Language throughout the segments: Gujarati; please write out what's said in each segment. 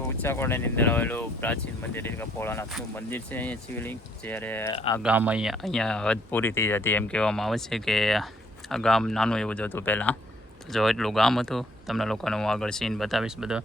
તો ઊંચા કોડાની અંદર આવેલું પ્રાચીન મંદિર એટલે કે ભોળાનાથનું મંદિર છે અહીંયા શિવલિંગ. જ્યારે આ ગામ અહીંયા હદ પૂરી થઈ જતી એમ કહેવામાં આવે છે કે આ ગામ નાનું એવું જ હતું પહેલાં. તો જો એટલું ગામ હતું, તમને લોકોને હું આગળ સીન બતાવીશ બધો.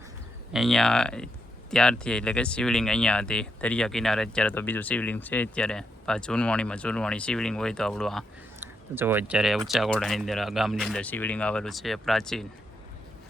અહીંયા ત્યારથી એટલે કે શિવલિંગ અહીંયા હતી દરિયા કિનારે. અત્યારે તો બીજું શિવલિંગ છે અત્યારે જૂનવાણી શિવલિંગ હોય તો આપણું આ જો અત્યારે ઊંચા કોડાની અંદર આ ગામની અંદર શિવલિંગ આવેલું છે પ્રાચીન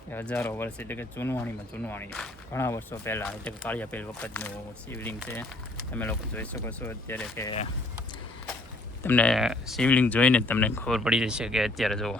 હજારો વર્ષ એટલે કે જૂનવાણી ઘણા વર્ષો પહેલાં એટલે કે કાળિયા પહેલ વખતનું શિવલિંગ છે. તમે લોકો જોઈ શકો છો અત્યારે કે તમને શિવલિંગ જોઈને તમને ખબર પડી જશે કે અત્યારે જો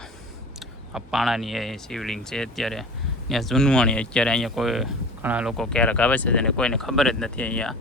આ પાણાની એ શિવલિંગ છે અત્યારે ત્યાં જૂનવાણી. અત્યારે અહીંયા કોઈ ઘણા લોકો ક્યારેક આવે છે અને કોઈને ખબર જ નથી અહીંયા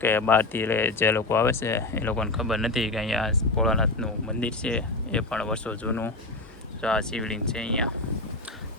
કે બહારથી જે લોકો આવે છે એ લોકોને ખબર નથી કે અહીંયા ભોળાનાથનું મંદિર છે એ પણ વર્ષો જૂનું જો આ શિવલિંગ છે અહીંયા.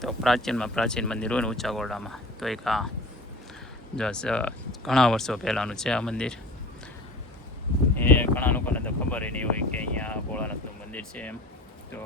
તો પ્રાચીનમાં પ્રાચીન મંદિર હોય ને ઊંચા કોરડામાં તો એક આ જો ઘણા વર્ષો પહેલાંનું છે આ મંદિર. એ ઘણા લોકોને તો ખબર નહીં હોય કે અહીંયા ભોળાનાથનું મંદિર છે એમ. તો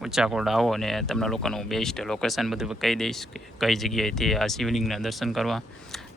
ઊંચા કોરડા આવો ને તમને લોકોનું હું બેસ્ટ લોકેશન બધું કહી દઈશ કે કઈ જગ્યાએથી આ શિવલિંગના દર્શન કરવા.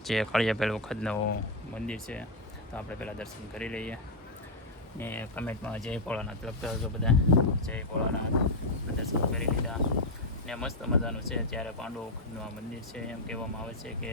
જે કાળિયા પહેલ વખતનું મંદિર છે તો આપણે પહેલાં દર્શન કરી લઈએ. ને કમેન્ટમાં જય ભોળાનાથ લખતા હતો બધા. જય ભોળાનાથ દર્શન કરી લીધા ને મસ્ત મજાનું છે. જ્યારે પાંડવો વખતનું આ મંદિર છે એમ કહેવામાં આવે છે કે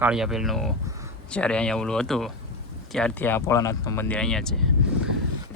કાળિયા પહેલનું જ્યારે અહીંયા ઓલું હતું ત્યારથી આ ભોળાનાથનું મંદિર અહીંયા છે.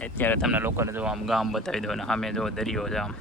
અત્યારે તમને લોકોને જો આમ ગામ બતાવી દો અને સામે જો દરિયો છે આમ.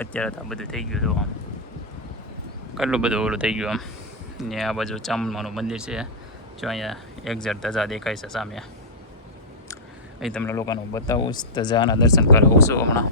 અત્યારે તો આ બધું થઈ ગયું જો આમ કેટલું બધું ઓલું થઈ ગયું આમ. ને આ બાજુ ચામુંડાનું મંદિર છે જો અહીંયા એક્ઝેક્ટ ધજા દેખાય છે સામે. એ તમને લોકોને હું બતાવું ધજાના દર્શન કરાવું છું હમણાં.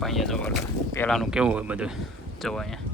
પણ અહીંયા જો પહેલાંનું કેવું હોય બધું જો અહીંયા.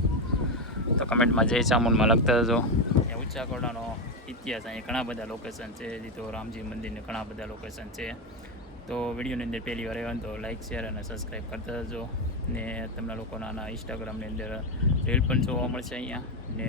તો કમેન્ટમાં જય ચામુંડમાં લખતા જજો. અહીંયા ઊંચા કોરડાનો ઇતિહાસ અહીંયા ઘણા બધા લોકેશન છે. હજી તો રામજી મંદિરને ઘણા બધા લોકેશન છે. તો વિડીયોની અંદર પહેલી વાર આવ્યો તો લાઇક શેર અને સબસ્ક્રાઈબ કરતા જજો. ને તમને લોકોના આના ઇન્સ્ટાગ્રામની અંદર રીલ પણ જોવા મળશે અહીંયા. ને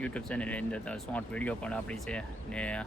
યુટ્યુબ ચેનલની અંદર શોર્ટ વિડીયો પણ આપણી છે ને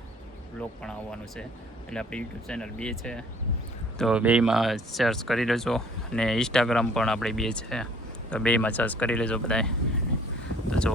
બ્લોગ પણ આવવાનું છે. એટલે આપણી યુટ્યુબ ચેનલ બે છે તો બેમાં સર્ચ કરી લેજો. ને ઇન્સ્ટાગ્રામ પણ આપણી બે છે તો બેમાં સર્ચ કરી લેજો બધાય. તો જો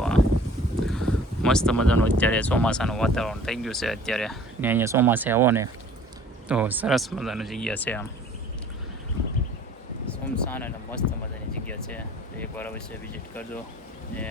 મસ્ત મજાનું અત્યારે ચોમાસાનું વાતાવરણ થઈ ગયું છે અત્યારે. ને અહીંયા ચોમાસે આવો ને તો સરસ મજાની જગ્યા છે આમ. સુમસાન અને મસ્ત મજાની જગ્યા છે. તો એકવાર અવશ્ય વિઝિટ કરજો. ને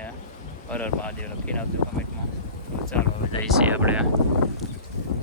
હર હર મહાદેવ લખી નાખજો કમેન્ટમાં. તો ચાલો હવે જઈએ છીએ આપણે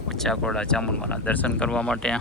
ઊંચા કોરડા ચામુંડમાના દર્શન કરવા માટે.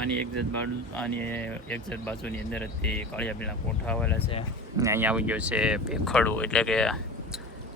આની એક્ઝેક્ટ બાજુની અંદર જ તે કાળિયા પહેલના કોઠા આવેલા છે. ને અહીંયા આવી ગયો છે ભેખડું એટલે કે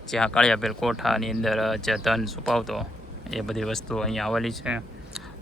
જ્યાં કાળિયા પહેલ કોઠાની અંદર જે ધન છુપાવતો એ બધી વસ્તુઓ અહીંયા આવેલી છે.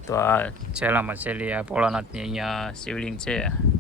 તો આ છેલ્લામાં છેલ્લી આ ભોળાનાથની અહીંયા શિવલિંગ છે.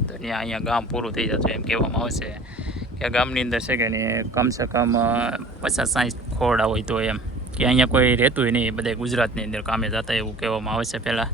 તો ત્યાં અહીંયા ગામ પૂરું થઈ જતું એમ કહેવામાં આવે છે કે ગામની અંદર છે કે નહીં કમસે કમ 50-60 ખોરડા હોય તો એમ કે અહીંયા કોઈ રહેતું નહીં. બધા ગુજરાતની અંદર કામે જતા એવું કહેવામાં આવે છે પહેલાં.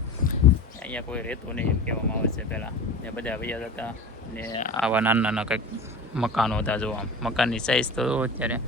અહીંયા કોઈ રહેતું નહીં એમ કહેવામાં આવે છે પહેલાં. ને બધા વૈયા જતા ને આવા નાના નાના કંઈક મકાનો હતા. જો આમ મકાનની સાઇઝ તો અત્યારે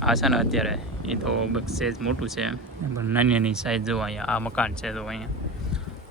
આ છે ને અત્યારે એ તો સાઇઝ મોટું છે પણ નાની નાની સાઇઝ જો અહીંયા આ મકાન છે તો અહીંયા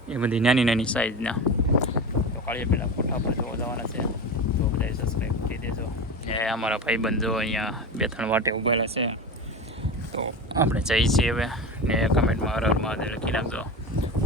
એ બધી નાની નાની સાઇઝના. તો કાળિયા પહેલા કોઠા પર જોવા જવાના છે તો બધા સબસ્ક્રાઈબ કરી દેજો. એ અમારા ભાઈબંધ જો અહીંયા 2-3 વાટે ઉભેલા છે. તો આપણે જઈએ છીએ હવે. ને કમેન્ટમાં હર હર મહાદેવ લખી નાખજો.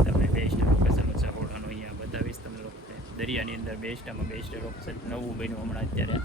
તમને બેસ્ટ લોકેશન ઊંચા કોરડાનું અહીંયા બતાવીશ તમને લોકો. દરિયાની અંદર બેસ્ટમાં બેસ્ટ લોકેશન નવું બન્યું હમણાં અત્યારે.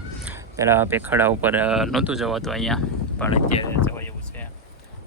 પહેલાં પેખડા ઉપર નહોતું જવાતું અહીંયા પણ અત્યારે જવાય એવું છે.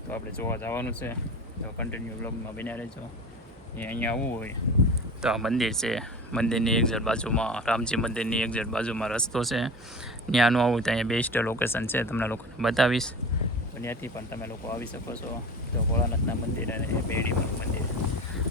તો આપણે જોવા જવાનું છે તો કન્ટિન્યુ બ્લોગમાં બન્યા રહેજો. એ અહીંયા આવવું હોય તો આ મંદિર છે. મંદિરની એક્ઝેક્ટ બાજુમાં રામજી મંદિરની એક્ઝેક્ટ બાજુમાં રસ્તો છે. ત્યાંનું આવું તો અહીંયા બેસ્ટ લોકેશન છે તમને લોકોને બતાવીશ. તો ત્યાંથી પણ તમે લોકો આવી શકો છો. તો ભોળાનાથના મંદિર અને બેડીનું મંદિર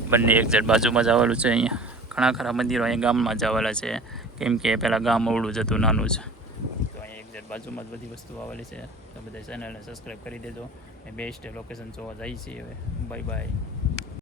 બંને એક્ઝેક્ટ બાજુમાં જ આવેલું છે. અહીંયા ઘણા ખરા મંદિરો અહીંયા ગામમાં જ આવેલા છે કેમ કે પહેલાં ગામ અવળું જ હતું નાનું જ. તો અહીંયા એક્ઝેક્ટ બાજુમાં જ બધી વસ્તુ આવેલી છે. તો બધા ચેનલને સબસ્ક્રાઈબ કરી દેજો. એ બેસ્ટ લોકેશન જોવા જઈએ છીએ હવે. Bye bye.